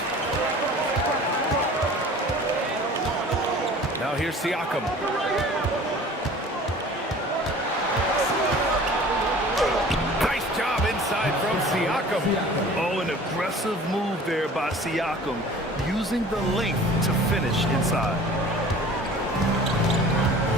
Now here's Siakam. Nice job inside from Siakam. Oh, an aggressive move there by Siakam, using the length to finish inside.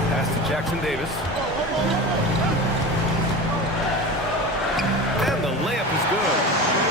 Pass to Jackson Davis. And the layup is good.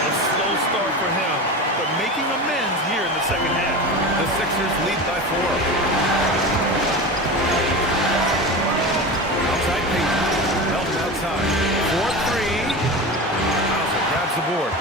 A slow start for him, but making amends here in the second half. The Sixers lead by 4. Outside Payton. Melton outside. 4-3. Hauser grabs the board.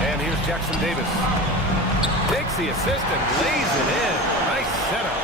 And here's Jackson Davis. Takes the assist and lays it in. Nice setup.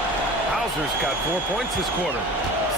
Hauser's got 4 points this quarter.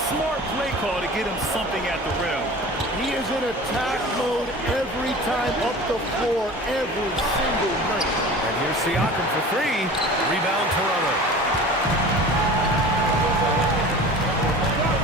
Smart play call to get him something at the rim. He is in attack mode every time up the floor, every single night. And here's Siakam for 3. Rebound Toronto.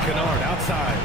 Kennard outside.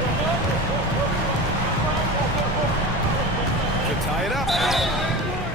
To tie it up.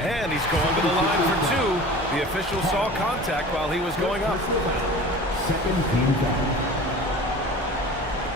And he's going to the line for 2. The official saw contact while he was going up. Second team foul.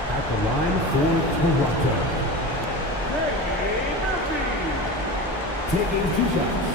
At the line for Toronto, taking 2 shots.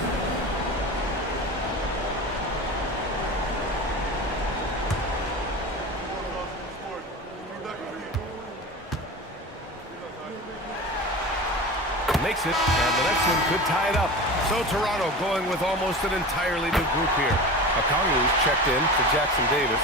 Makes it, and the next one could tie it up. So Toronto going with almost an entirely new group here. Okongwu's checked in for Jackson Davis.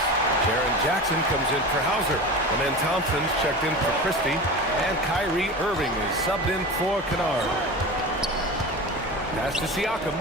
Jaren Jackson comes in for Hauser. And then Thompson's checked in for Christie. And Kyrie Irving is subbed in for Kennard. Pass to Siakam.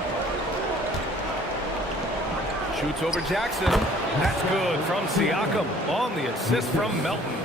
Shoots over Jackson. That's good from Siakam on the assist from Melton.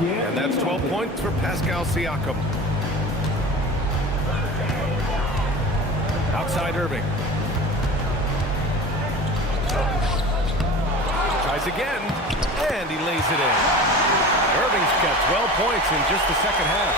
And that's 12 points for Pascal Siakam. Outside Irving. Tries again, and he lays it in. Irving's got 12 points in just the second half.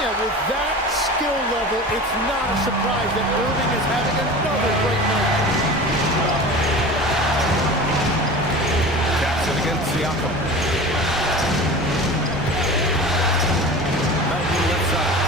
Yeah, with that skill level, it's not a surprise that Irving is having another great night. Jackson against Siakam. Melton left side.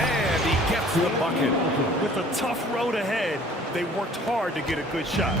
And he gets the bucket. With a tough road ahead, they worked hard to get a good shot.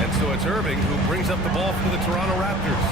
And so it's Irving who brings up the ball for the Toronto Raptors.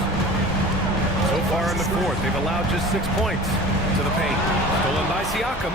So far in the fourth, they've allowed just 6 points to the paint. Stolen by Siakam.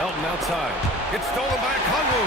Melton outside. It's stolen by Okongwu.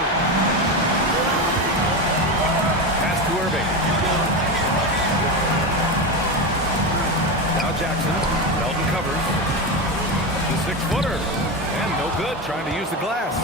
Pass to Irving. Now Jackson. Melton covers. The 6-footer. And no good, trying to use the glass.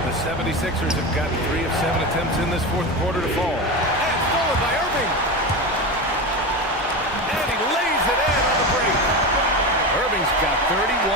The 76ers have gotten 3 of 7 attempts in this fourth quarter to fall. And stolen by Irving. And he lays it in on the break. Irving's got 31.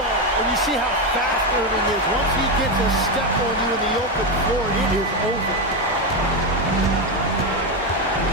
Well, when you see how fast Irving is, once he gets a step on you in the open floor, it is over.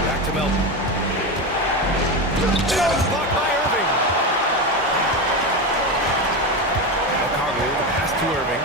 Back to Melton. And it's blocked by Irving. Okongwu, the pass to Irving.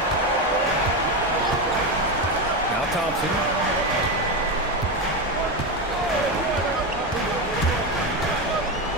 Now Thompson.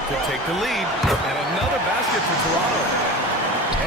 To take the lead. And another basket for Toronto.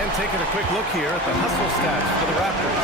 And taking a quick look here at the hustle stats for the Raptors.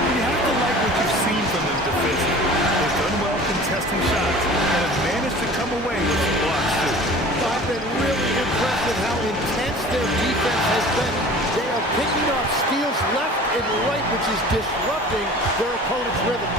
You have to like what you've seen from them defensively. They've done well contesting shots and have managed to come away with some blocks too. I've been really impressed with how intense their defense has been. They are picking up steals left and right, which is disrupting their opponent's rhythm.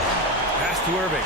Pass to Irving.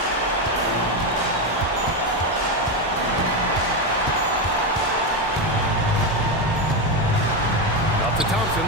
Up to Thompson.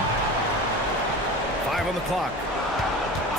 5 on the clock.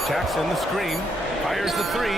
Jackson, the screen. Fires the 3.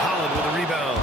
Holland with a rebound.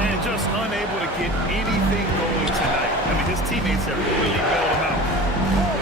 And just unable to get anything going tonight. I mean, his teammates have really bailed him out.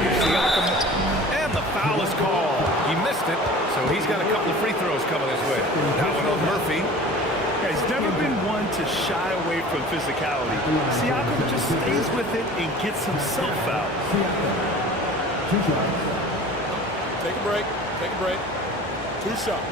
Here's Siakam. And the foul is called. He missed it, so he's got a couple of free throws coming his way. That one on Murphy. Yeah, he's never been one to shy away from physicality. Siakam just stays with it and gets himself out. Two shots. Take a break. Take a break. 2 shots.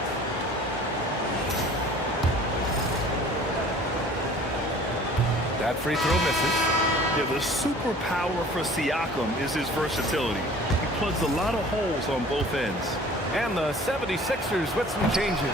That free throw misses. Yeah, the superpower for Siakam is his versatility. He plugs a lot of holes on both ends. And the 76ers with some changes.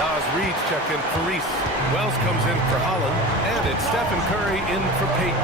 Nas Reed's checked in for Reese. Wells comes in for Holland. And it's Stephen Curry in for Payton.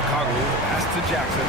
Okongwu pass to Jackson.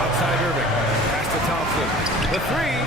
Outside Irving. Pass to Thompson. The 3.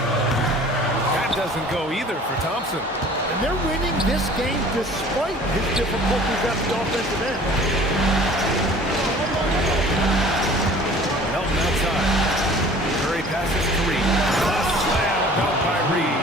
That doesn't go either for Thompson. And they're winning this game despite his difficulties at the offensive end. Melton outside. Curry passes to Reed. Slammed out by Reed.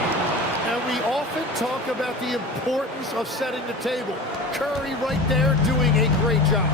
And we often talk about the importance of setting the table. Curry right there doing a great job.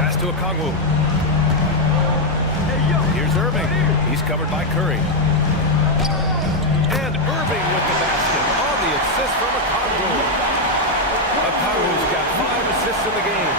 Pass to Okongwu. Here's Irving. He's covered by Curry. And Irving with the basket on the assist from Okongwu. Okongwu's got 5 assists in the game.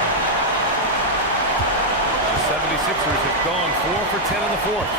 The 76ers have gone 4 for 10 in the 4th.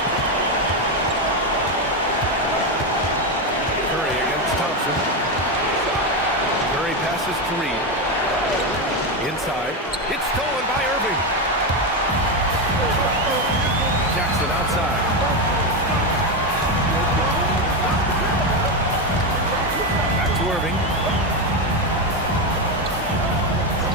Curry against Thompson. Curry passes to Reed. Inside. It's stolen by Irving. Jackson outside. Back to Irving.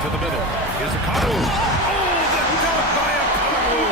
To the middle. Here's Okongwu. Oh, the dunk by Okongwu.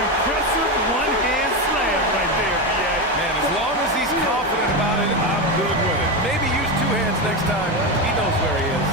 Impressive one-hand slam right there, B.A. Man, as long as he's confident about it, I'm good with it. Maybe use 2 hands next time. He knows where he is.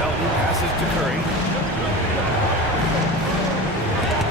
Melton passes to Curry.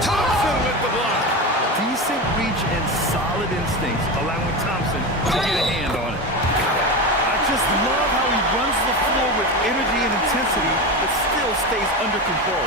Thompson with the block. Decent reach and solid instincts, allowing Thompson to get a hand on it. I just love how he runs the floor with energy and intensity, but still stays under control.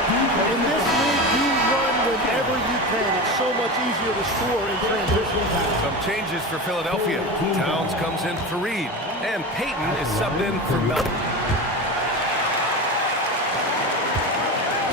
In this league, you run whenever you can. It's so much easier to score in transition. Some changes for Philadelphia. Towns comes in for Reed, and Payton is subbed in for Melton.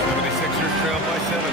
76ers trail by 7.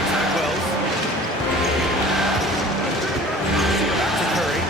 Outside Wells. Back to Curry.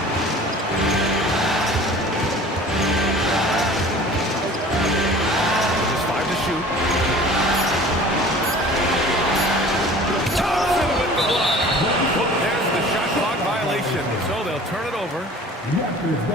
Just 5 to shoot. Thompson with the block. There's the shot clock violation, so they'll turn it over.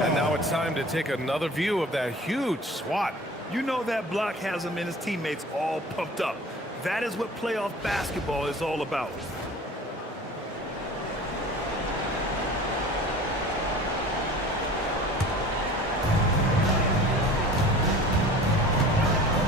And now it's time to take another view of that huge swat. You know that block has him and his teammates all pumped up. That is what playoff basketball is all about.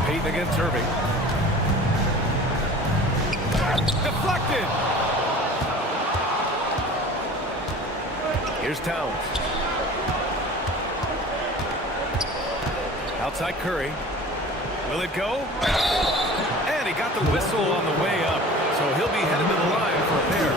Payton against Irving. Deflected. Here's Towns. Outside Curry. Will it go? And he got the whistle on the way up, so he'll be headed to the line for a pair.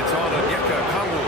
It's on Okongwu.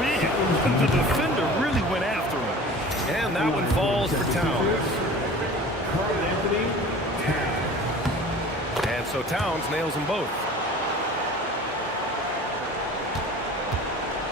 Man, the defender really went after him. And that one falls for Towns. And so Towns nails them both.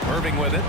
Irving with it.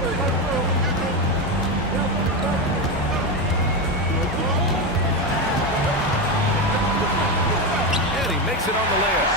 And he makes it on the layup.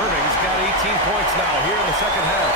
Irving's got 18 points now here in the second half.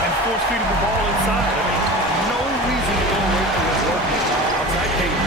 And force feeding the ball inside. I mean, no reason to go away from this work. Outside Payton.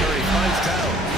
Curry finds Towns.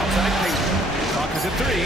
Outside Payton. Clock is at 3.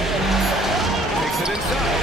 Takes it inside.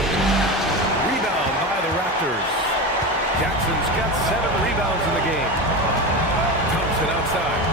Rebound by the Raptors. Jackson's got 7 rebounds in the game. Thompson outside.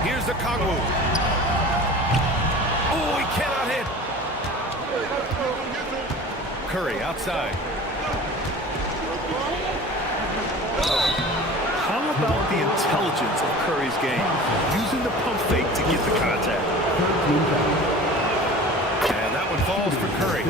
Here's the Kongwu. Oh, he cannot hit. Curry outside. How about the intelligence of Curry's game? Using the pump fake to get the contact. And that one falls for Curry.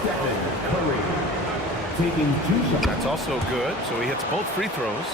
Stephen Curry taking 2 shots. That's also good, so he hits both free throws.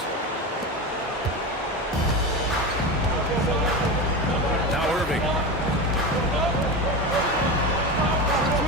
Now Irving.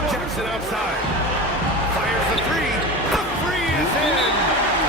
Jackson outside. Fires the 3. The 3 is in.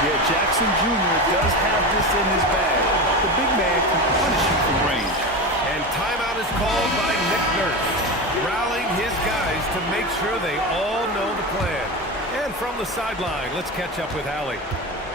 Yeah, Jackson Jr. does have this in his bag. The big man can punish you from range. And timeout is called by Nick Nurse, rallying his guys to make sure they all know the plan. And from the sideline, let's catch up with Allie.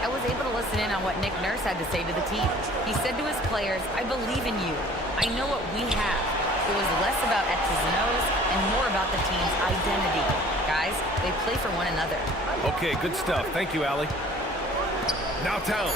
I was able to listen in on what Nick Nurse had to say to the team. He said to his players, I believe in you. I know what we have. It was less about X's and O's and more about the team's identity. Guys, they play for one another. Okay, good stuff. Thank you, Allie. Now Towns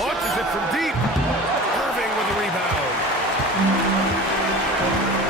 launches it from deep. Irving with the rebound.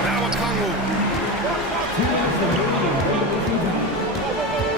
Now a Kongwu.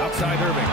Outside Irving.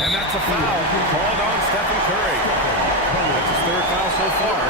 And that's a foul called on Stephen Curry. That's his 3rd foul so far.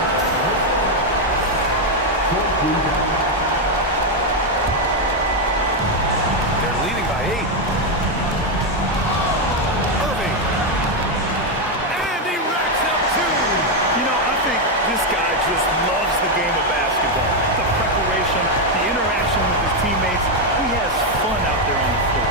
They're leading by 8. Irving. And he racks up 2. You know, I think this guy just loves the game of basketball. The preparation, the interaction with his teammates. He has fun out there on the floor.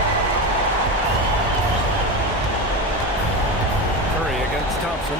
Curry against Thompson.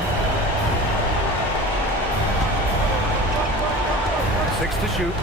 6 to shoot.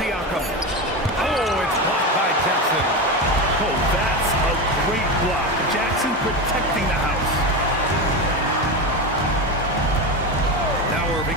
Siakam. Oh, it's blocked by Jackson. Oh, that's a great block. Jackson protecting the house. Now Irving.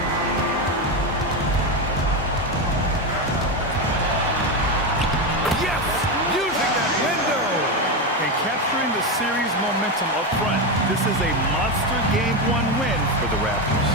Yes! Using that window! And capturing the series momentum up front. This is a monster Game 1 win for the Raptors.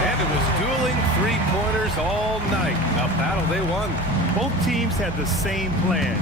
And it was dueling 3-pointers all night. A battle they won. Both teams had the same plan.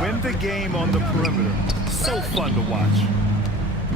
Win the game on the perimeter. So fun to watch.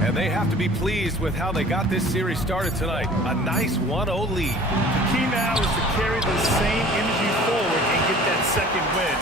And they have to be pleased with how they got this series started tonight. A nice 1-0 lead. The key now is to carry the same energy forward and get that second win.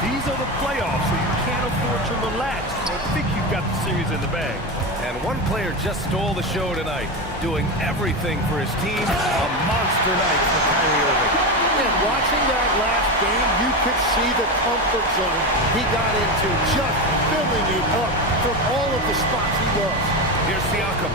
These are the playoffs, so you can't afford to relax or think you've got the series in the bag. And one player just stole the show tonight, doing everything for his team. A monster night for Kyrie Irving. And watching that last game, you could see the comfort zone he got into, just filling it up from all of the spots he was. Here's Siakam.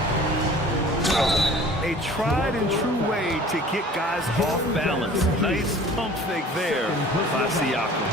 A tried and true way to get guys off balance. Nice pump fake there by Siakam.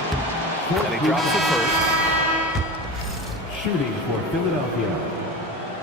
And he drops it first. Shooting for Philadelphia,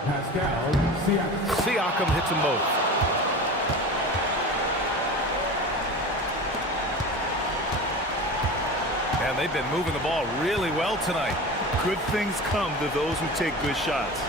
Pascal Siakam. Siakam hits them both. And they've been moving the ball really well tonight. Good things come to those who take good shots.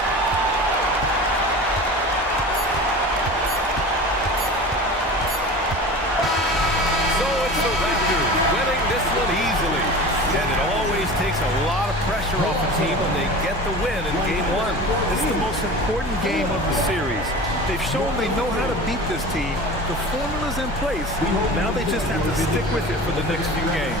And it always takes a lot of pressure off a team when they get the win in Game 1. It's the most important game of the series. They've shown they know how to beat this team. The formula's in place. Now they just have to stick with it for the next few games.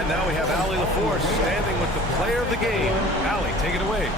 And now we have Allie LaForce standing with the player of the game. Allie, take it away.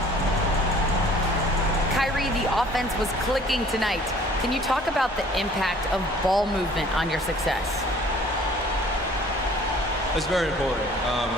Kyrie, the offense was clicking tonight. Can you talk about the impact of ball movement on your success? It's very important.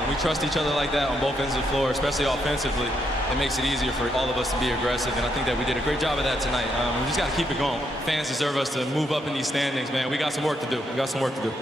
We trust each other like that on both ends of the floor, especially offensively. It makes it easier for all of us to be aggressive, and I think that we did a great job of that tonight. We just got to keep it going. Fans deserve us to move up in these standings, man. We got some work to do. We got some work to do.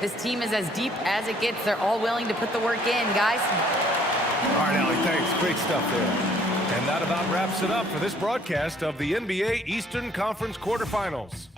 This team is as deep as it gets. They're all willing to put the work in, guys. All right, Allie, thanks. Great stuff there. And that about wraps it up for this broadcast of the NBA Eastern Conference quarterfinals.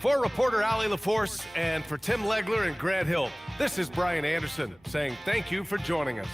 For reporter Allie LaForce and for Tim Legler and Grant Hill, this is Brian Anderson saying thank you for joining us.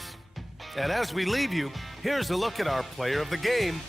And as we leave you, here's a look at our player of the game,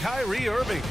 Kyrie Irving.